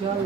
জল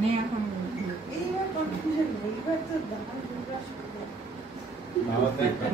নে এখন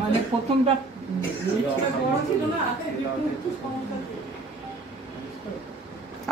মানে প্রথমটা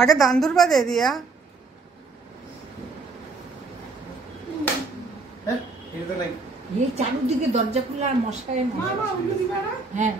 আগে দান্দুরবা দে দিয়া এই চারুদিকে দরজা খুলে আর মশায় হ্যাঁ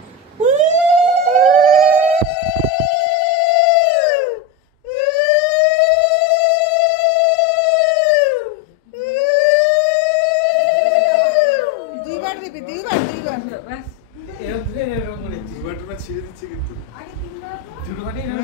দুইবার দিবি দুইবার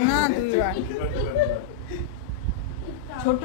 না দুইবার ছোট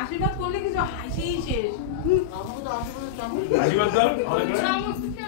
আশীর্বাদ করলে কিছু হাসিই শেষ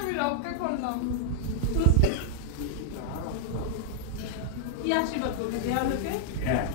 আমি রক্ষা করলাম কি আশীর্বাদ করবে দেওয়ালকে হ্যাঁ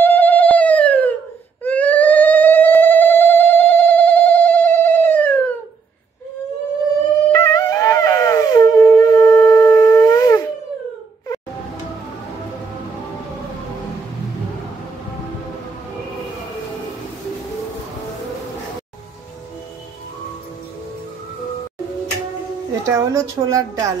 এটা হলো ছোলার ডাল,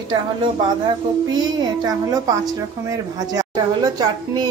এটা হলো বাঁধাকপি, এটা হলো 5 রকমের ভাজা, এটা হলো চাটনি,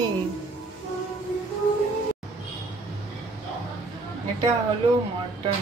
এটা হলো মটন,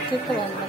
দেখতে তো ভালো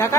টাকা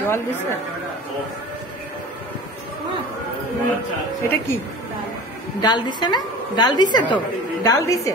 জল দিছে এটা কি ডাল দিছে না? ডাল দিছে তো, ডাল দিছে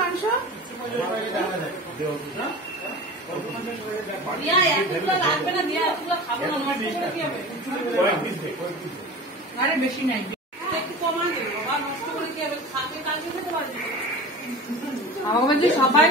মাংস বেশি নাই সবাই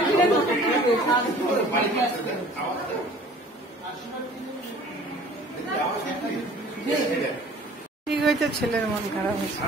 ঠিক হয়েছে, ছেলের মন খারাপ হয়েছে।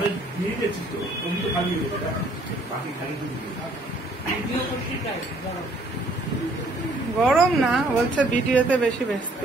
গরম না, বলছে ভিডিওতে বেশি ব্যস্ত।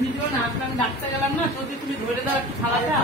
ভিডিও না আসলাম, ডাক্তার গেলাম না, যদি তুমি ধরে দাও একটু খাওয়াটা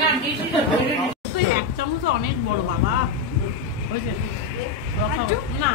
না, এক চামচ অনেক বড় বাবা হয়েছে না।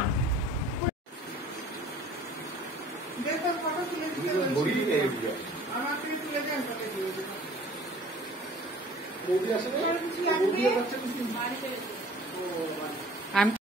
আমি